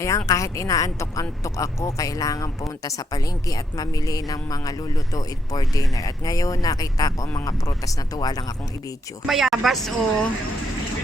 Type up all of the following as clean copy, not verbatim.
Ayan, kahit inaantok-antok ako, kailangan pumunta sa palengke at mamili ng mga lulutuin for dinner. At ngayon, nakita ko ang mga prutas na tuwa lang akong i-video. Bayabas o,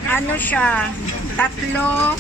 ano siya, tatlo,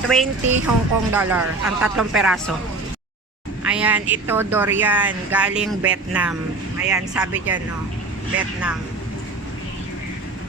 20 Hong Kong dollar, ang tatlong peraso. Ayan, ito durian, galing Vietnam. Ayan, sabi dyan, no, Vietnam.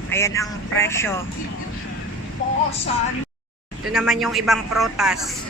Ayan ang presyo. Ito naman yung ibang prutas.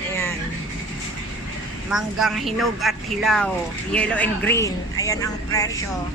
Ayan. Manggang hinog at hilaw. Yellow and green. Ayan ang presyo.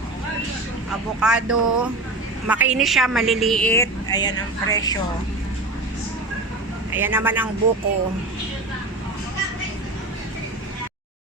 Avocado. Makinis siya, maliliit. Ayan ang presyo. Ayan naman ang buko.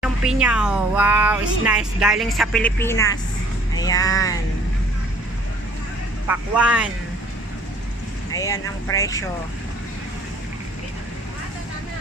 Yung pinya, oh. Wow, it's nice. Galing sa Pilipinas. Ayan. Pakwan. Ayan ang presyo.